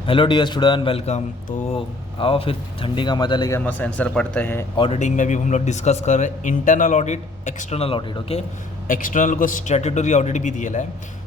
Hello dear student, welcome. तो आओ फिर ठंडी का मज़ा लेके मस्त आंसर पढ़ते हैं। ऑडिटिंग में भी हम लोग डिस्कस कर रहे हैं internal audit, external audit. Okay, external को स्टैट्यूटरी ऑडिट भी दिया है।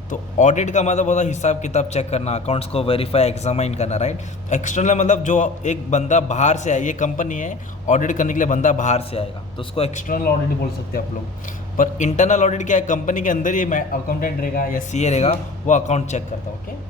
तो ऑडिट का मतलब होता है हिसाब किताब चेक करना, अकाउंट्स को वेरीफाई एग्जामाइन करना, राइट। एक्सटर्नल मतलब जो एक बंदा बाहर से आए, ये कंपनी है, ऑडिट करने के लिए बंदा बाहर से आएगा तो उसको एक्सटर्नल ऑडिट बोल सकते हैं आप लोग। पर इंटरनल ऑडिट क्या है, कंपनी के अंदर ही अकाउंटेंट रहेगा या सीए रहेगा, वो अकाउंट चेक करता है। ओके,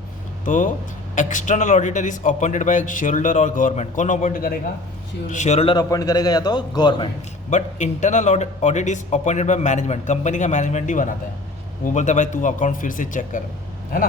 तो external auditor is appointed by share holder और गवर्नमेंट। कौन अपॉइंट करेगा? शेयर होल्डर अपॉइंट करेगा या तो government. But internal audit is appointed by management. Company का मैनेजमेंट ही बनाता है। वो बोलता है भाई तू अकाउंट फिर से चेक कर, है ना।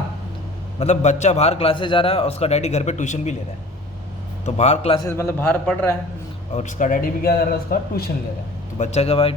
मतलब बच्चा बाहर क्लासेस जा रहा है और उसका डैडी घर पे ट्यूशन भी ले रहा है। तो बाहर क्लासेस मतलब बाहर पढ़ रहा है और उसका डैडी भी क्या कर रहा है, उसका ट्यूशन ले रहा है। तो बच्चा का भाई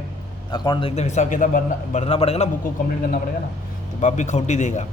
अकाउंट एकदम हिसाब किताब भरना पड़ेगा ना, बुक को कंप्लीट करना पड़ेगा ना। तो बाप भी खौटी देगा।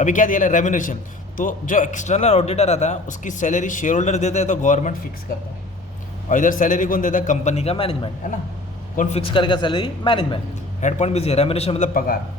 अभी क्या दिया है, रेम्यूनरेशन। तो जो एक्सटर्नल ऑडिटर आता है उसकी सैलरी शेयर होल्डर देता है तो गवर्नमेंट फिक्स करता है। और इधर सैलरी कौन देता है? कंपनी का मैनेजमेंट, है ना। कौन फिक्स करेगा सैलरी? मैनेजमेंट। हेड पॉइंट भी है, रेम्यूनरेशन मतलब पगार।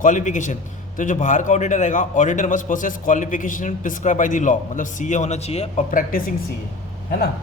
क्वालिफिकेशन, तो जो बाहर का ऑडिटर रहेगा, auditor must process qualification prescribe by the law, मतलब सीए होना चाहिए और प्रैक्टिसिंग सीए, है ना।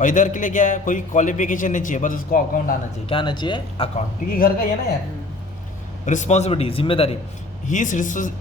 और इधर के लिए क्या है, कोई क्वालिफिकेशन नहीं चाहिए, बस उसको अकाउंट आना चाहिए। क्या आना चाहिए? अकाउंट, क्योंकि घर का ही है ना यार। रिस्पॉन्सिबिलिटी, जिम्मेदारी, he is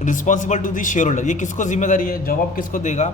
responsible to the shareholder. ये किसको जिम्मेदारी है? जवाब किसको देगा?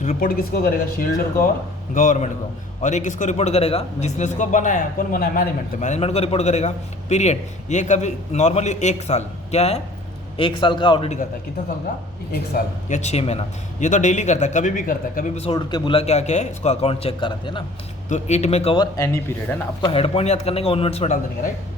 रिपोर्ट किसको करेगा? शेयर होल्डर को और गवर्नमेंट को। और ये किसको रिपोर्ट करेगा? जिसने इसको बनाया। कौन बनाया? मैनेजमेंट। तो मैनेजमेंट को रिपोर्ट करेगा। पीरियड, ये कभी नॉर्मली 1 साल, क्या है, 1 साल का ऑडिट करता है। कितना साल का? 1 साल या 6 महीना। ये तो डेली करता है, कभी भी करता है, कभी भी सो के बुला के आके इसको अकाउंट चेक कराते हैं ना। तो इट में कवर एनी पीरियड, है ना। आपको हेड पॉइंट याद करने का 1 मिनट्स में डाल देंगे, राइट।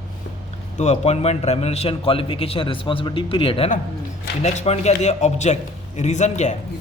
तो appointment, remuneration, qualification, responsibility, period, है ना। तो नेक्स्ट पॉइंट क्या दिया? ऑब्जेक्ट, रीज़न क्या है।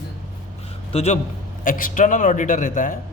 तो जो एक्सटर्नल ऑडिटर रहता है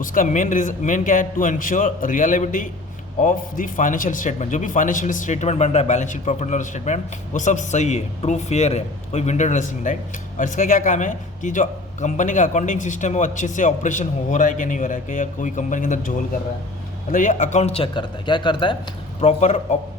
उसका मेन क्या है? To ensure reliability of the financial statement. जो भी फाइनेंशियल स्टेटमेंट बन रहा है, balance sheet, profit loss statement, वो सब सही है, ट्रू, फेयर है, कोई विंडो ड्रेसिंग, राइट। और इसका क्या काम है कि जो कंपनी का अकाउंटिंग सिस्टम है वो अच्छे से ऑपरेशन हो रहा है कि नहीं हो रहा है, कि या कोई कंपनी के अंदर झोल कर रहा है। मतलब ये अकाउंट चेक करता है। क्या करता है? प्रॉपर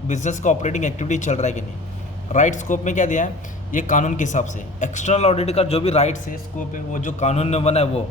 बिजनेस का ऑपरेटिंग एक्टिविटी चल रहा है कि नहीं। राइट स्कोप में क्या दिया है? ये कानून के हिसाब से एक्सटर्नल ऑडिट का जो भी राइट्स है, स्कोप है, वो जो कानून में बना है वो।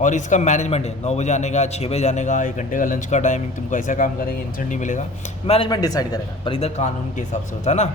और इसका मैनेजमेंट है, 9 बजे आने का, 6 बजे आने का, 1 घंटे का लंच का टाइमिंग, तुमको ऐसा काम करेंगे, इंसेंटिव नहीं मिलेगा, मैनेजमेंट डिसाइड करेगा। पर इधर कानून के हिसाब से होता है ना।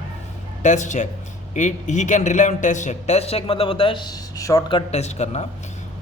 Test check, it he can rely on test check. Test check मतलब होता है शॉर्टकट टेस्ट करना।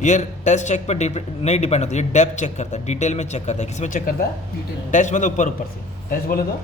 ये टेस्ट चेक पे नहीं डिपेंड होता, ये डेप्थ चेक करता है, डिटेल में चेक करता है। किस में चेक करता है? टेस्ट मतलब ऊपर ऊपर से, टेस्ट बोले तो,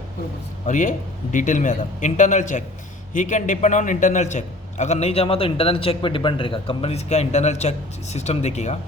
और ये डिटेल में आता है। Internal check, he can depend on internal check. अगर नहीं जमा तो इंटरनल चेक पे डिपेंड रहेगा। कंपनी से क्या इंटरनल चेक सिस्टम देखेगा।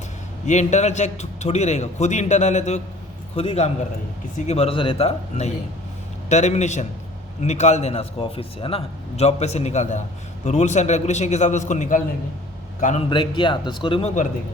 ये इंटरनल चेक थोड़ी रहेगा, खुद ही इंटरनल है तो खुद ही काम करता है, किसी के भरोसे रहता नहीं है। टर्मिनेशन, निकाल देना उसको ऑफिस से, है ना, जॉब पे से निकाल देना। तो रूल्स एंड रेगुलेशन के हिसाब से उसको निकाल देंगे। कानून ब्रेक किया तो उसको रिमूव कर देंगे।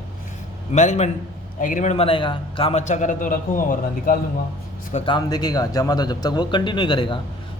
मैनेजमेंट एग्रीमेंट बनाएगा, काम अच्छा करे तो रखूँगा वरना निकाल दूंगा। उसका काम देखेगा, जमा तो जब तक वो कंटिन्यू करेगा।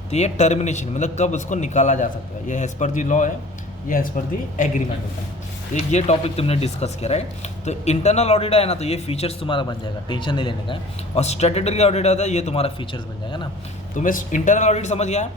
तो ये टर्मिनेशन मतलब कब उसको निकाला जा सकता है, ये एज पर दी लॉ है, ये एज पर दी एग्रीमेंट होता है। एक ये टॉपिक तुमने डिस्कस किया, राइट। तो इंटरनल ऑडिट है ना, तो ये फीचर्स तुम्हारा बन जाएगा, टेंशन नहीं लेने का है। और स्टैट्यूटरी ऑडिट आता है, ये तुम्हारा फीचर्स बन जाएगा ना। तुम्हें इंटरनल ऑडिट समझ गया?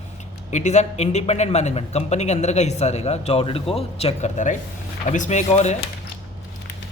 It is an independent management, company के अंदर का हिस्सा रहेगा जो ऑडिट को चेक करता है, राइट। अब इसमें एक और है,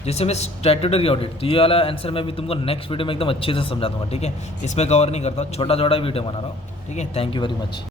जैसे मैं स्टैट्यूटरी ऑडिट, तो ये वाला आंसर मैं भी तुमको नेक्स्ट वीडियो में एकदम अच्छे से समझा दूंगा, ठीक है। इसमें कवर नहीं करता हूँ, छोटा छोटा वीडियो बना रहा हूँ, ठीक है। Thank you very much.